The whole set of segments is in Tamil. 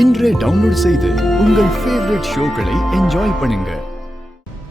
இன்றே டவுன்லோட் செய்து உங்கள் ஃபேவரட் ஷோக்களை என்ஜாய் பண்ணுங்க.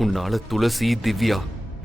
உன்னால துளசி திவ்யா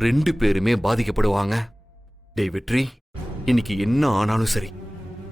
2 பேருமே பாதிக்கப்படுவாங்க. டேய் வெற்றி, இன்னைக்கு என்ன ஆனாலும் சரி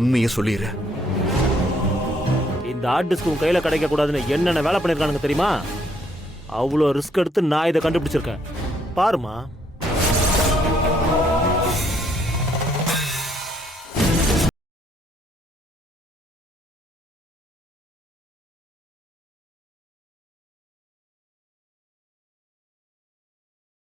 உண்மையை சொல்லிடுற. இந்த ஹார்ட் டிஸ்க் உன் கையில கிடைக்க கூடாதுன்னு என்னென்ன வேலை பண்ணிருக்கானுங்க தெரியுமா? அவ்வளோ ரிஸ்க் எடுத்து நான் இதை கண்டுபிடிச்சிருக்கேன். பாருமா.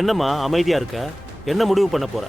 என்னம்மா அமைதியா இருக்க? என்ன முடிவு பண்ண போற?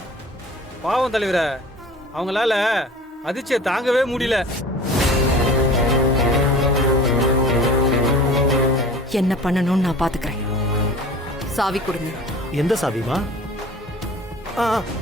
பாவம் தலைவரே, அவங்களால அதிர்ச்சியை தாங்கவே முடியல. என்ன பண்ணணும்னு நான் பாத்துக்கிறேன். சாவி கொடுங்க. எந்த சாவிமா?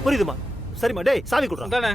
புரியுதுமா. சரிம்மா, டேய் சாவி கொடுறா. தானே